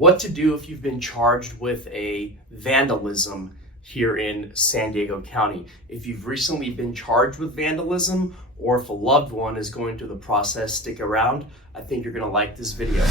what to do if you've been charged with a vandalism here in San Diego County. If you've recently been charged with vandalism, or if a loved one is going through the process, stick around. I think you're going to like this video.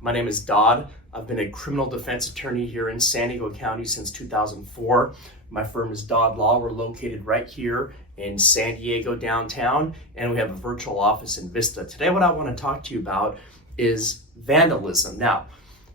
My name is Dod. I've been a criminal defense attorney here in San Diego County since 2004. My firm is Dod Law. We're located right here in San Diego downtown, and we have a virtual office in Vista. Today, what I want to talk to you about is vandalism. Now,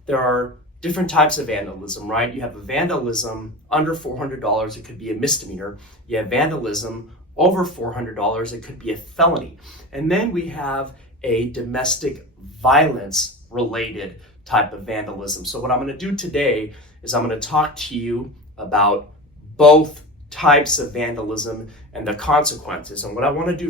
there are different types of vandalism, right? You have a vandalism under $400, it could be a misdemeanor. You have vandalism over $400, it could be a felony. And then we have a domestic violence related type of vandalism. So what I'm going to do today is I'm going to talk to you about both types of vandalism and the consequences. And what I want to do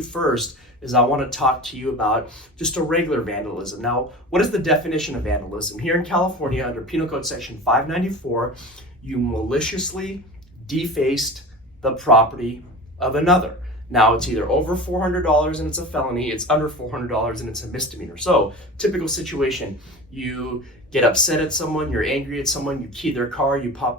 first is I want to talk to you about just a regular vandalism. Now, what is the definition of vandalism? Here in California, under Penal Code Section 594, you maliciously defaced the property of another. Now, it's either over $400 and it's a felony, it's under $400 and it's a misdemeanor. So, typical situation, you get upset at someone, you're angry at someone, you key their car, you pop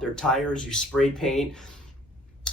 their tires, you spray paint,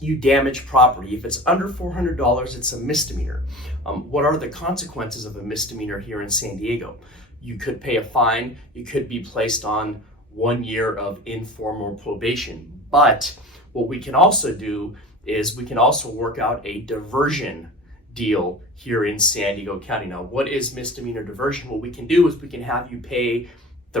you damage property. If it's under $400, it's a misdemeanor. What are the consequences of a misdemeanor here in San Diego? You could pay a fine, you could be placed on 1 year of informal probation. But what we can also do is we can also work out a diversion deal here in San Diego County. Now, what is misdemeanor diversion? What we can do is we can have you pay the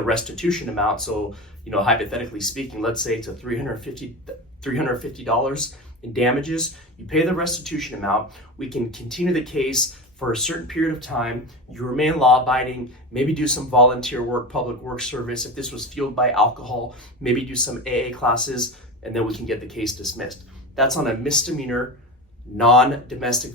restitution amount. So, hypothetically speaking, let's say it's a $350 in damages. You pay the restitution amount. We can continue the case for a certain period of time. You remain law-abiding, maybe do some volunteer work, public work service. If this was fueled by alcohol, maybe do some AA classes, and then we can get the case dismissed. That's on a misdemeanor, non-domestic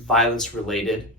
violence related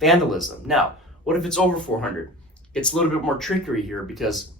vandalism. Now, what if it's over 400? It's a little bit more trickery here, because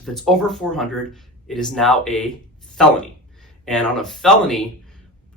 if it's over 400, it is now a felony. And on a felony,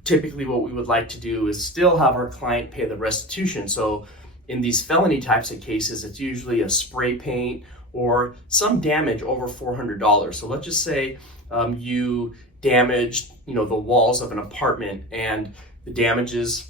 typically what we would like to do is still have our client pay the restitution. So in these felony types of cases, it's usually a spray paint or some damage over $400. So let's just say you damaged, the walls of an apartment, and the damages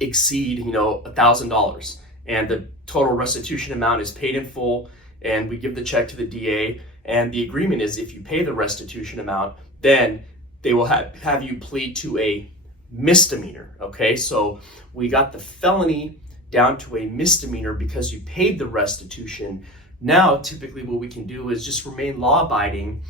exceed, $1,000, and the total restitution amount is paid in full, and we give the check to the DA, and the agreement is if you pay the restitution amount, then they will have you plead to a misdemeanor. Okay, so we got the felony down to a misdemeanor because you paid the restitution. Now, typically what we can do is just remain law-abiding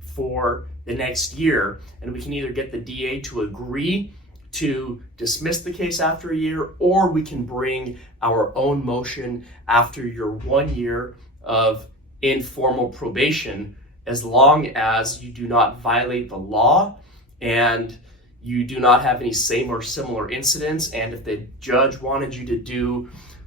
for the next year, and we can either get the DA to agree to dismiss the case after a year, or we can bring our own motion after your 1 year of informal probation, as long as you do not violate the law and you do not have any same or similar incidents. And if the judge wanted you to do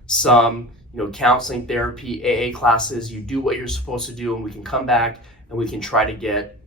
some counseling, therapy, AA classes, you do what you're supposed to do, and we can come back and we can try to get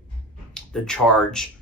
the charge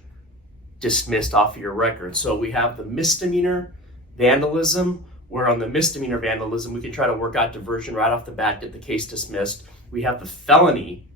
dismissed off of your record. So we have the misdemeanor vandalism, where on the misdemeanor vandalism, we can try to work out diversion right off the bat, get the case dismissed. We have the felony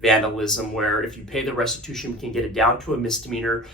vandalism, where if you pay the restitution, we can get it down to a misdemeanor,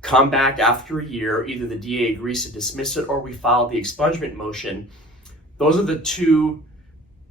come back after a year, either the DA agrees to dismiss it or we file the expungement motion. Those are the two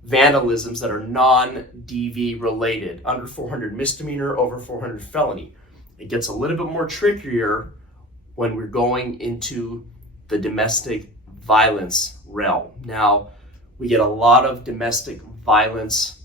vandalisms that are non-DV related: under 400 misdemeanor, over 400 felony. It gets a little bit more trickier when we're going into the domestic violence realm. Now, we get a lot of domestic violence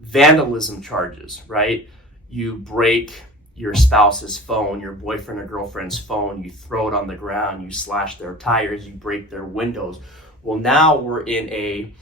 vandalism charges, right? You break your spouse's phone, your boyfriend or girlfriend's phone, you throw it on the ground, you slash their tires, you break their windows. Well, now we're in a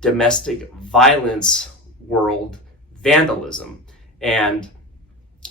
domestic violence world, vandalism. And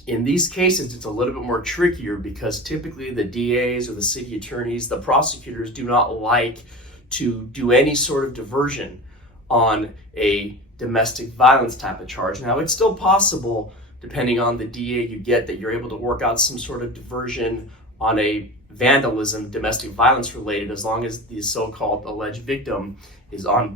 in these cases, it's a little bit more trickier, because typically the DAs or the city attorneys, the prosecutors, do not like to do any sort of diversion on a domestic violence type of charge. Now, it's still possible depending on the DA you get, that you're able to work out some sort of diversion on a vandalism, domestic violence related, as long as the so-called alleged victim is on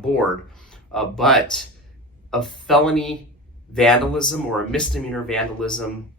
board. But a felony vandalism or a misdemeanor vandalism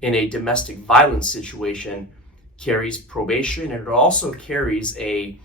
in a domestic violence situation carries probation, and it also carries a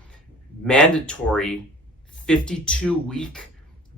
mandatory 52-week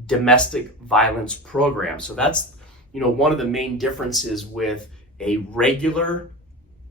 domestic violence program. So that's, one of the main differences with a regular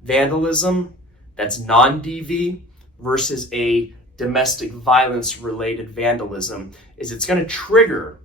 vandalism that's non-DV versus a domestic violence related vandalism, is it's going to trigger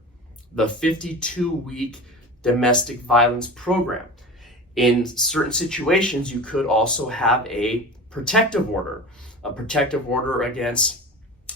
the 52-week domestic violence program. In certain situations, you could also have a protective order against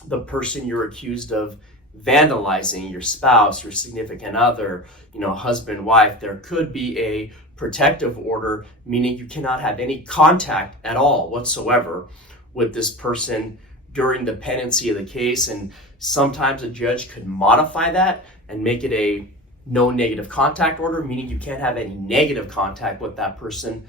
the person you're accused of vandalizing, your spouse, your significant other, husband, wife. There could be a protective order, meaning you cannot have any contact at all whatsoever with this person during the pendency of the case. And sometimes a judge could modify that and make it a no negative contact order, meaning you can't have any negative contact with that person,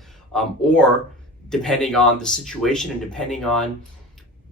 or depending on the situation and depending on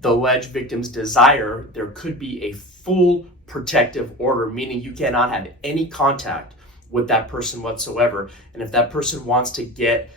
the alleged victim's desire, there could be a full protective order, meaning you cannot have any contact with that person whatsoever. And if that person wants to get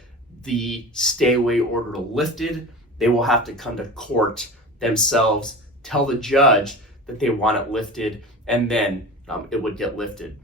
the stay away order lifted, they will have to come to court themselves, tell the judge that they want it lifted, and then it would get lifted.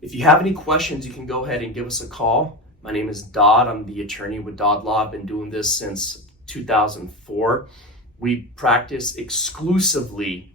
If you have any questions, you can go ahead and give us a call. My name is Dod. I'm the attorney with Dod Law. I've been doing this since 2004. We practice exclusively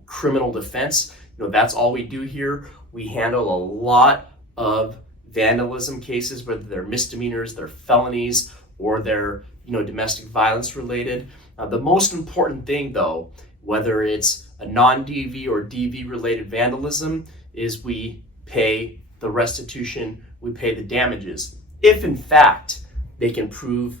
criminal defense. That's all we do here. We handle a lot of vandalism cases, whether they're misdemeanors, they're felonies, or they're domestic violence related. The most important thing, though, whether it's a non-DV or DV related vandalism, is we pay the restitution, we pay the damages, if in fact they can prove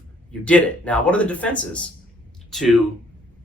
you did it. Now, what are the defenses to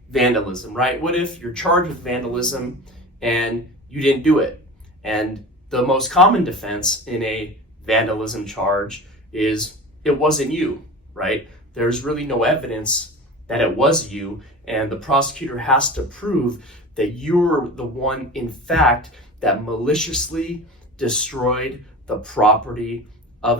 vandalism, right? What if you're charged with vandalism and you didn't do it? And the most common defense in a vandalism charge is it wasn't you, right? There's really no evidence that it was you, and the prosecutor has to prove that you're the one, in fact, that maliciously destroyed the property of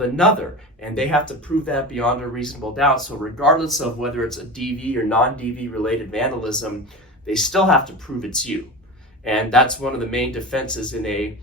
another. And they have to prove that beyond a reasonable doubt. So regardless of whether it's a DV or non-DV related vandalism, they still have to prove it's you. And that's one of the main defenses in a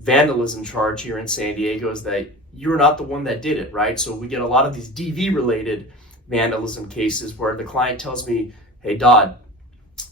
vandalism charge here in San Diego, is that you're not the one that did it, right? So we get a lot of these DV related vandalism cases where the client tells me, hey, Dod,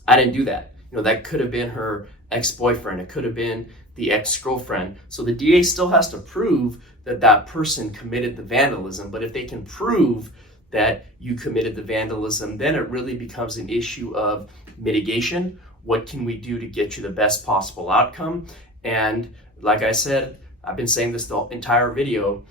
I didn't do that. That could have been her ex-boyfriend. It could have been the ex-girlfriend. So the DA still has to prove that that person committed the vandalism. But if they can prove that you committed the vandalism, then it really becomes an issue of mitigation. What can we do to get you the best possible outcome? And like I said, I've been saying this the entire video,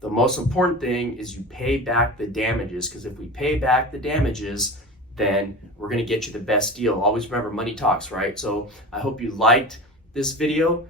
the most important thing is you pay back the damages, because if we pay back the damages, then we're going to get you the best deal. Always remember, money talks, right? So I hope you liked this video.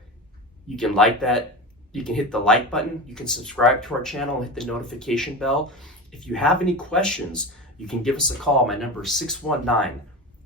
You can like that. You can hit the like button. You can subscribe to our channel and hit the notification bell. If you have any questions, you can give us a call. My number is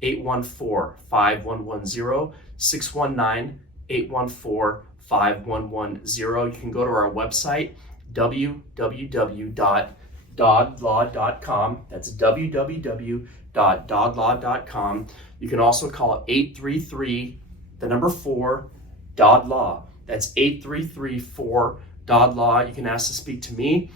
619-814-5110, 619-814-5110. You can go to our website, www.dodlaw.com. That's www.dodlaw.com. You can also call 833, the number 4, Dod Law. That's 833-4-DOD-LAW. You can ask to speak to me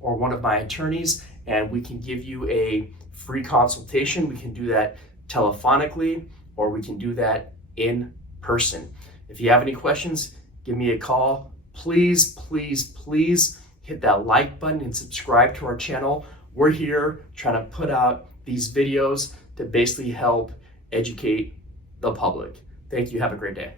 or one of my attorneys, and we can give you a free consultation. We can do that telephonically, or we can do that in person. If you have any questions, give me a call. Please, please, please hit that like button and subscribe to our channel. We're here trying to put out these videos to basically help educate the public. Thank you. Have a great day.